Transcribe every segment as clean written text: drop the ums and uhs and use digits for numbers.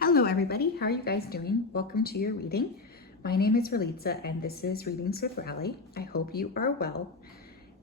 Hello everybody, how are you guys doing? Welcome to your reading. My name is Ralitza and this is Readings with Rali. I hope you are well.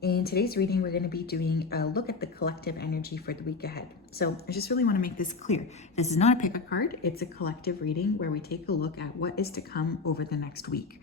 In today's reading, we're going to be doing a look at the collective energy for the week ahead. So I just really want to make this clear. This is not a pick a card, it's a collective reading where we take a look at what is to come over the next week.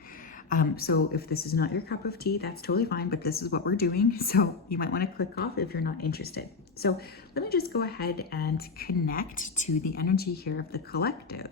So if this is not your cup of tea, that's totally fine, but this is what we're doing. So you might want to click off if you're not interested. So let me just go ahead and connect to the energy here of the collective.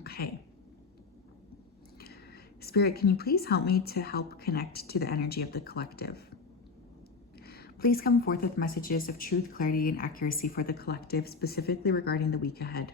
Okay. Spirit, can you please help me to help connect to the energy of the collective? Please come forth with messages of truth, clarity, and accuracy for the collective, specifically regarding the week ahead.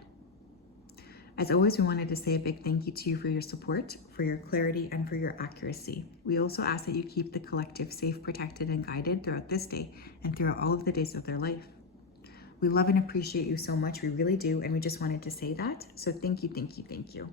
As always, we wanted to say a big thank you to you for your support, for your clarity, and for your accuracy. We also ask that you keep the collective safe, protected, and guided throughout this day and throughout all of the days of their life. We love and appreciate you so much. We really do. And we just wanted to say that. So thank you, thank you, thank you.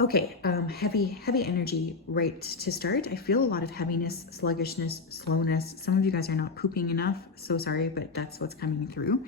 Okay, heavy energy right to start. I feel a lot of heaviness, sluggishness, slowness. Some of you guys are not pooping enough. So sorry, but that's what's coming through.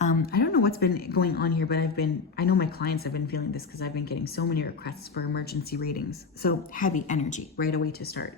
I don't know what's been going on here, but I know my clients have been feeling this because I've been getting so many requests for emergency readings. So heavy energy right away to start.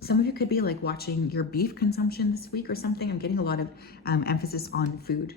Some of you could be like watching your beef consumption this week or something. I'm getting a lot of emphasis on food.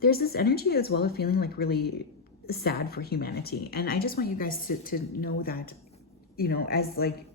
There's this energy as well of feeling like really sad for humanity. And I just want you guys to know that, you know, as like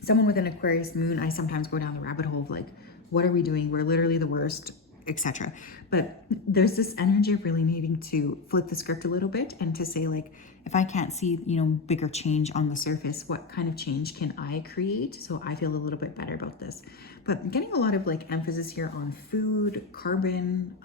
someone with an Aquarius moon, I sometimes go down the rabbit hole of like, what are we doing? We're literally the worst, etc. But there's this energy of really needing to flip the script a little bit and to say like, if I can't see, you know, bigger change on the surface, what kind of change can I create? So I feel a little bit better about this. But I'm getting a lot of like emphasis here on food, carbon,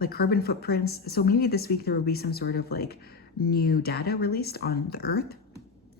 like carbon footprints. So maybe this week there will be some sort of like new data released on the earth.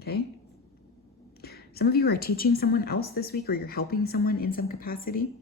Okay. Some of you are teaching someone else this week, or you're helping someone in some capacity.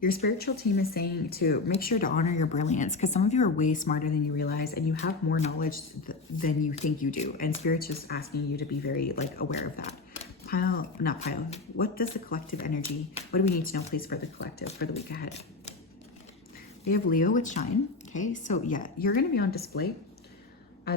Your spiritual team is saying to make sure to honor your brilliance, because some of you are way smarter than you realize and you have more knowledge than you think you do. And Spirit's just asking you to be very like aware of that. What does the collective energy, what do we need to know, please, for the collective for the week ahead? We have Leo with Shine. Okay, so yeah, you're going to be on display.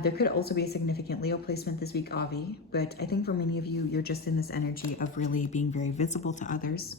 There could also be a significant Leo placement this week, Avi, but I think for many of you, you're just in this energy of really being very visible to others.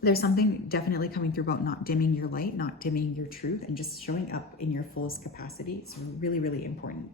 There's something definitely coming through about not dimming your light, not dimming your truth, and just showing up in your fullest capacity. It's really, really important.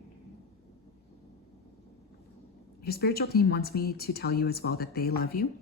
Your spiritual team wants me to tell you as well that they love you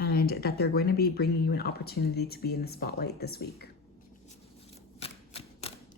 and that they're going to be bringing you an opportunity to be in the spotlight this week.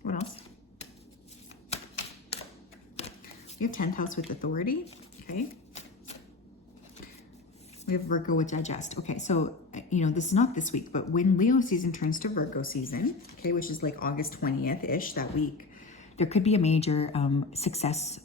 What else? We have 10th house with authority, okay? We have Virgo with digest. Okay, so, you know, this is not this week, but when Leo season turns to Virgo season, okay, which is like August 20th-ish that week, there could be a major success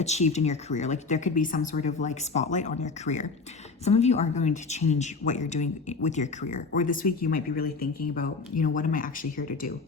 achieved in your career. Like there could be some sort of like spotlight on your career. Some of you are going to change what you're doing with your career. Or this week you might be really thinking about, you know, what am I actually here to do?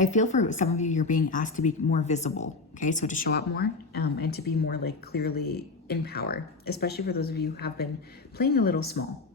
I feel for some of you, you're being asked to be more visible, okay? So to show up more and to be more like clearly in power, especially for those of you who have been playing a little small.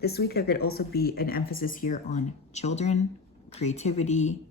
This week, there could also be an emphasis here on children, creativity,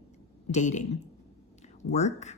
dating, work,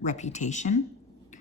reputation,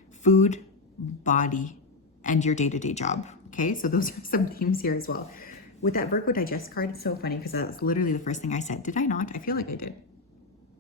food, body, and your day-to-day job, okay? So those are some themes here as well. With that Virgo Digest card, it's so funny because that was literally the first thing I said. Did I not? I feel like I did.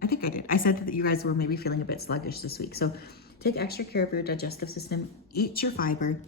I think I did. I said that you guys were maybe feeling a bit sluggish this week. So take extra care of your digestive system, eat your fiber.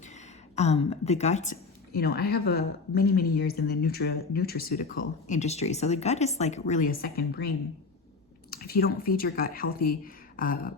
The gut, you know, I have many years in the nutraceutical industry. So the gut is like really a second brain. If you don't feed your gut healthy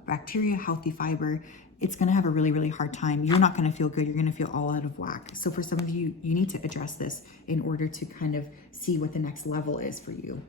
bacteria, healthy fiber, it's going to have a really hard time. You're not going to feel good. You're going to feel all out of whack. So for some of you, you need to address this in order to kind of see what the next level is for you.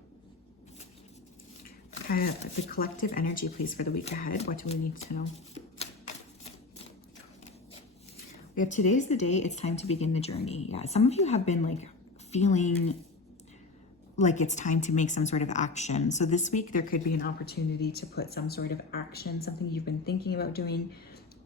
The collective energy, please, for the week ahead. What do we need to know? We have today's the day. It's time to begin the journey. Yeah, some of you have been like feeling like it's time to make some sort of action. So this week there could be an opportunity to put some sort of action, something you've been thinking about doing,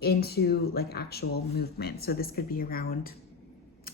into like actual movement. So this could be around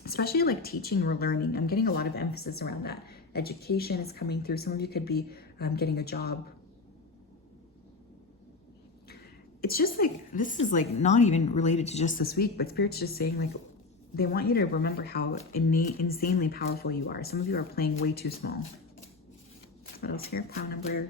especially like teaching or learning. I'm getting a lot of emphasis around that. Education is coming through. Some of you could be getting a job. It's just like, this is like not even related to just this week, but Spirit's just saying like, they want you to remember how insanely powerful you are. Some of you are playing way too small. What else here? Pile number,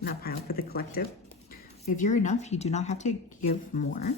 not pile, for the collective. If you're enough, you do not have to give more.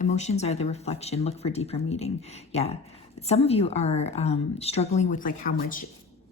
Emotions are the reflection. Look for deeper meaning. Yeah, some of you are struggling with like how much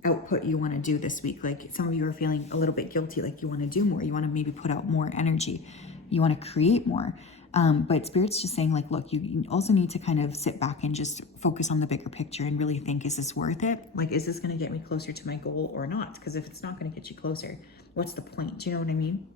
output you want to do this week. Like some of you are feeling a little bit guilty, like you want to do more. You want to maybe put out more energy. You want to create more. But Spirit's just saying like, look, you also need to kind of sit back and just focus on the bigger picture and really think, is this worth it? Like, is this going to get me closer to my goal or not? Because if it's not going to get you closer, what's the point? Do you know what I mean?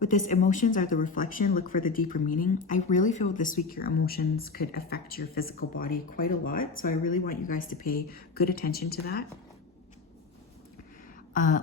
With this, emotions are the reflection. Look for the deeper meaning. I really feel this week your emotions could affect your physical body quite a lot. So I really want you guys to pay good attention to that.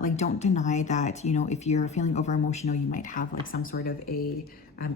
Like, don't deny that, you know, if you're feeling over emotional, you might have like some sort of a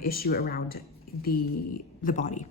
issue around the body.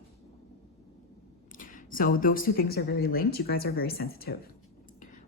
So those two things are very linked. You guys are very sensitive.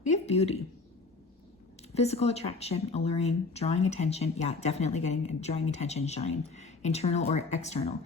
We have beauty. Physical attraction, alluring, drawing attention. Yeah, definitely drawing attention, shine, internal or external.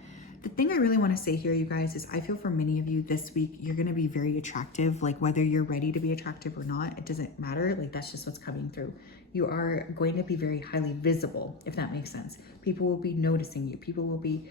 The thing I really want to say here, you guys, is I feel for many of you this week, you're going to be very attractive. Like whether you're ready to be attractive or not, it doesn't matter. Like that's just what's coming through. You are going to be very highly visible, if that makes sense. People will be noticing you. People will be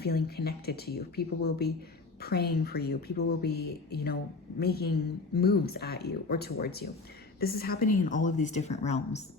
feeling connected to you. People will be praying for you. People will be, you know, making moves at you or towards you. This is happening in all of these different realms.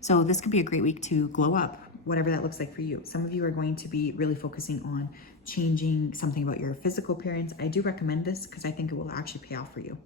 So this could be a great week to glow up, whatever that looks like for you. Some of you are going to be really focusing on changing something about your physical appearance. I do recommend this because I think it will actually pay off for you.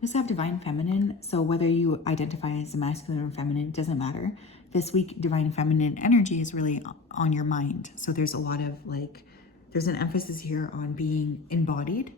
We also have divine feminine. So whether you identify as masculine or feminine, it doesn't matter. This week, divine feminine energy is really on your mind. So there's a lot of like, there's an emphasis here on being embodied,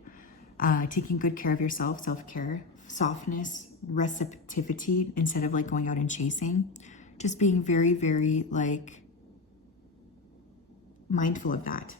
taking good care of yourself, self-care, softness, receptivity, instead of like going out and chasing, just being very, very like mindful of that.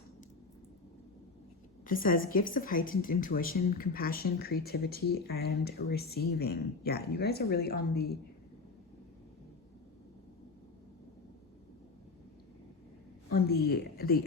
This says gifts of heightened intuition, compassion, creativity, and receiving. Yeah, you guys are really on the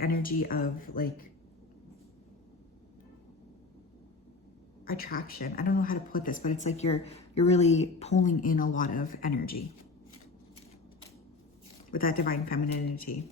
energy of like attraction. I don't know how to put this, but it's like you're really pulling in a lot of energy with that divine femininity.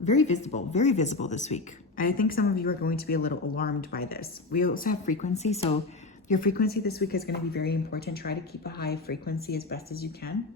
Very visible this week. I think some of you are going to be a little alarmed by this. We also have frequency. So your frequency this week is going to be very important. Try to keep a high frequency as best as you can.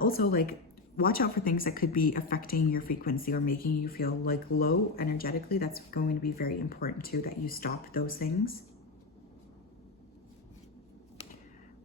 Also, like, watch out for things that could be affecting your frequency or making you feel like low energetically. That's going to be very important too, that you stop those things.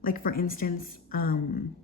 Like for instance, when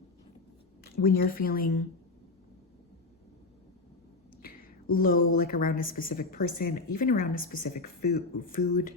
you're feeling low, like around a specific person, even around a specific food,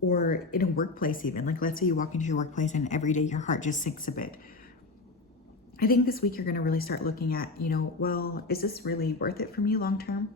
or in a workplace even, like let's say you walk into your workplace and every day your heart just sinks a bit. I think this week you're going to really start looking at, you know, well, is this really worth it for me long term?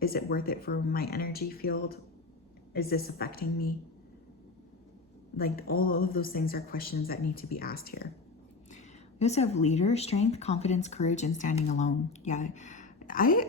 Is it worth it for my energy field? Is this affecting me? Like all of those things are questions that need to be asked here. We also have leader, strength, confidence, courage, and standing alone. Yeah, I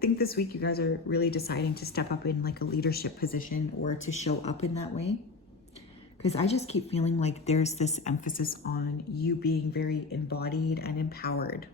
think this week you guys are really deciding to step up in like a leadership position or to show up in that way. Because I just keep feeling like there's this emphasis on you being very embodied and empowered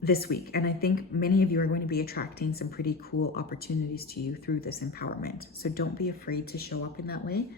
this week. And I think many of you are going to be attracting some pretty cool opportunities to you through this empowerment. So don't be afraid to show up in that way.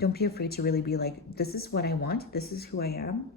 Don't be afraid to really be like, this is what I want. This is who I am.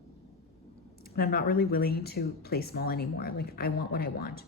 And I'm not really willing to play small anymore. Like, I want what I want.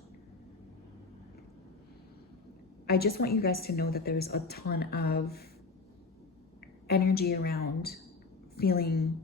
I just want you guys to know that there's a ton of energy around feeling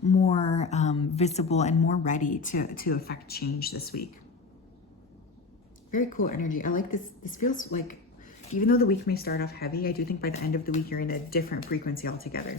more visible and more ready to affect change this week. Very cool energy. I like this. This feels like Even though the week may start off heavy, I do think by the end of the week, you're in a different frequency altogether.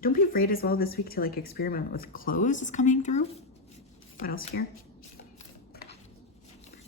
Don't be afraid as well this week to like experiment with clothes is coming through. What else here?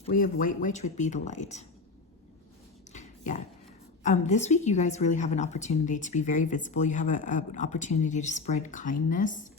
We have White Witch with Be the Light. Yeah. This week, you guys really have an opportunity to be very visible. You have an opportunity to spread kindness.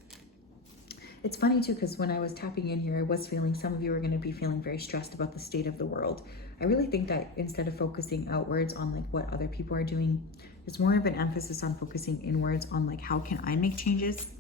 It's funny too, because when I was tapping in here, I was feeling some of you are going to be feeling very stressed about the state of the world. I really think that instead of focusing outwards on like what other people are doing, there's more of an emphasis on focusing inwards on like, how can I make changes?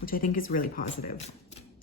Which I think is really positive.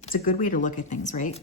It's a good way to look at things, right?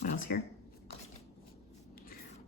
What else here?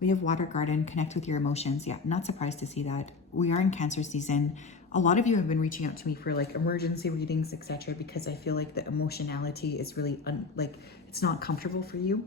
We have Water Garden, connect with your emotions. Yeah, not surprised to see that. We are in Cancer season. A lot of you have been reaching out to me for like emergency readings, etc., because I feel like the emotionality is really like it's not comfortable for you.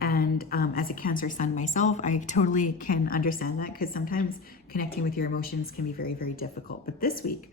And as a Cancer sun myself, I totally can understand that, because sometimes connecting with your emotions can be very, very difficult. But this week,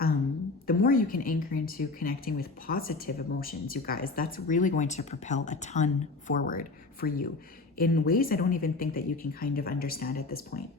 the more you can anchor into connecting with positive emotions, you guys, that's really going to propel a ton forward for you in ways I don't even think that you can kind of understand at this point.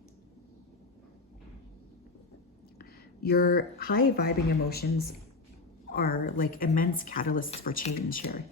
Your high vibing emotions are like immense catalysts for change here.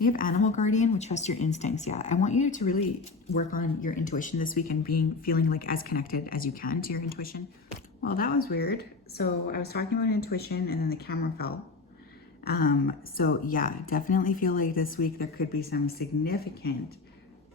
We have Animal Guardian, which trust your instincts. Yeah, I want you to really work on your intuition this week and feeling like as connected as you can to your intuition. Well, that was weird. So I was talking about intuition and then the camera fell. So yeah, definitely feel like this week there could be some significant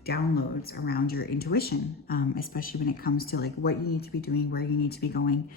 downloads around your intuition, especially when it comes to like what you need to be doing, where you need to be going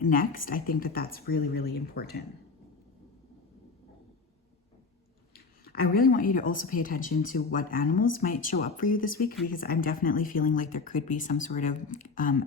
next. I think that that's really, really important. I really want you to also pay attention to what animals might show up for you this week, because I'm definitely feeling like there could be some sort of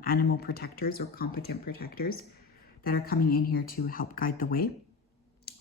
animal protectors or competent protectors that are coming in here to help guide the way.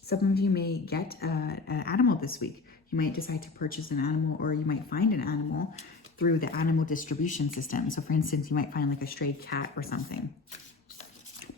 Some of you may get an animal this week. You might decide to purchase an animal, or you might find an animal through the animal distribution system. So for instance, you might find like a stray cat or something.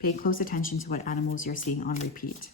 Pay close attention to what animals you're seeing on repeat.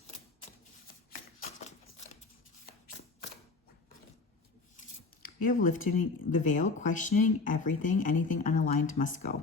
We have lifting the veil, questioning everything, anything unaligned must go.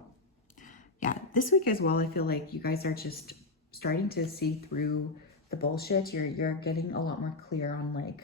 Yeah, this week as well, I feel like you guys are just starting to see through the bullshit. You're getting a lot more clear on like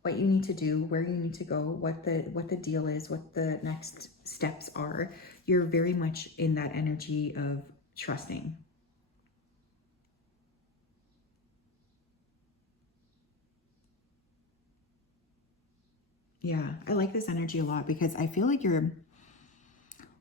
what you need to do, where you need to go, what the deal is, what the next steps are. You're very much in that energy of trusting. Yeah, I like this energy a lot, because I feel like you're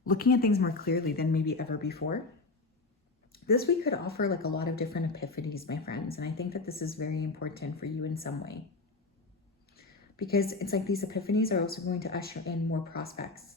looking at things more clearly than maybe ever before. This week could offer like a lot of different epiphanies, my friends, and I think that this is very important for you in some way, because it's like these epiphanies are also going to usher in more prospects.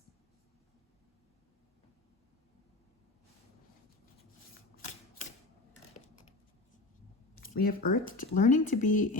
We have Earth, learning to be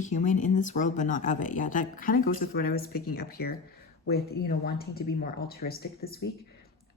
human in this world, but not of it. Yeah, that kind of goes with what I was picking up here with, you know, wanting to be more altruistic this week.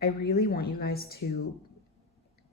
I really want you guys to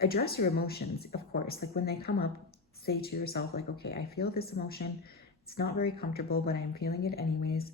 address your emotions, of course. Like when they come up, say to yourself, like, okay, I feel this emotion. It's not very comfortable, but I'm feeling it anyways.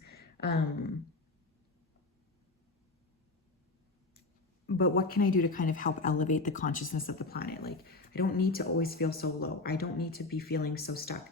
But what can I do to kind of help elevate the consciousness of the planet? Like, I don't need to always feel so low. I don't need to be feeling so stuck.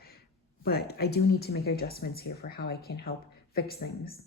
But I do need to make adjustments here for how I can help fix things.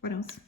What else?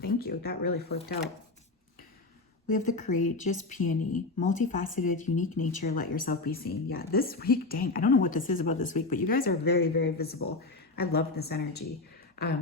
Thank you. That really flipped out. We have the courageous peony, multifaceted, unique nature, let yourself be seen. Yeah, this week, dang, I don't know what this is about this week, but you guys are very, very visible. I love this energy.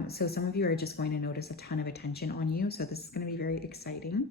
So some of you are just going to notice a ton of attention on you. So this is going to be very exciting.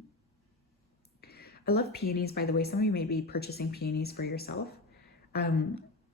I love peonies, by the way. Some of you may be purchasing peonies for yourself.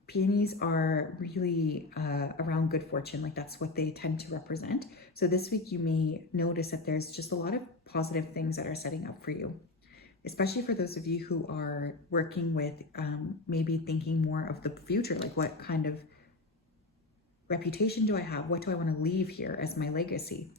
Peonies are really around good fortune. Like that's what they tend to represent. So this week you may notice that there's just a lot of positive things that are setting up for you, especially for those of you who are working with maybe thinking more of the future, like what kind of reputation do I have? What do I want to leave here as my legacy?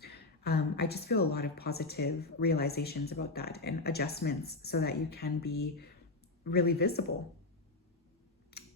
I just feel a lot of positive realizations about that and adjustments so that you can be really visible.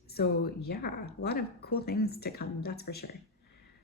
So yeah, a lot of cool things to come, that's for sure.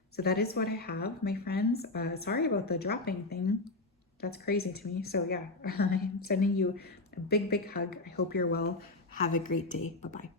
So that is what I have, my friends. Sorry about the dropping thing. That's crazy to me. So yeah, I'm sending you a big, big hug. I hope you're well. Have a great day. Bye-bye.